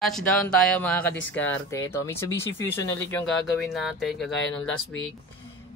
Touchdown tayo mga kadiskarte. Ito, Mitsubishi Fusion ulit yung gagawin natin kagaya ng last week.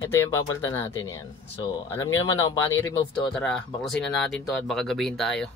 Ito yung papalitan natin yan. So, alam niyo naman kung paano i-remove to. Tara, baklasin na natin to at baka gabihin tayo.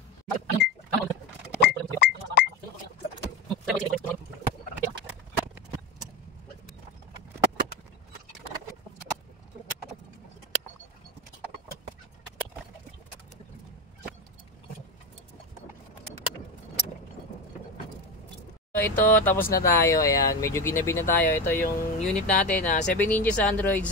Ito, tapos na tayo. Ayan, medyo ginabi na tayo. Ito yung unit natin, 7 inches Android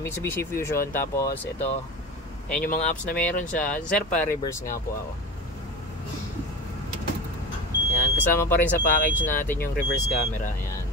Mitsubishi Fusion. Tapos ito, ayan yung mga apps na meron siya. Sir, pa-reverse nga po ako. Ayan, kasama pa rin sa package natin yung reverse camera. Ayan.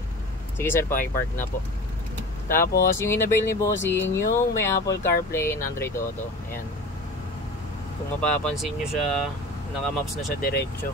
Sige sir, pakipark na po. Tapos yung inabail ni Bossing, yung may Apple CarPlay and Android Auto. Ayan. Kung mapapansin nyo siya, naka-maps na siya diretso.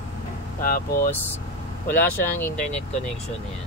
Tapos wala siyang internet connection. Yan.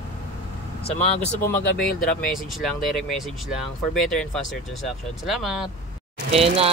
Sa mga gusto po mag-avail, drop message lang, direct message lang for better and faster transaction. Salamat!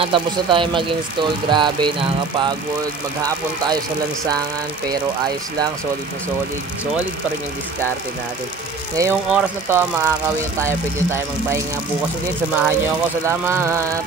Tapos na tayo mag-install. Grabe, nakakapagod. Maghapon tayo sa lansangan, pero ayos lang, solid na solid. Solid pa rin yung diskarte natin. Ngayong oras na to, makakawin tayo, pwede tayo magpahinga bukas ulit. Samahan nyo ako. Salamat!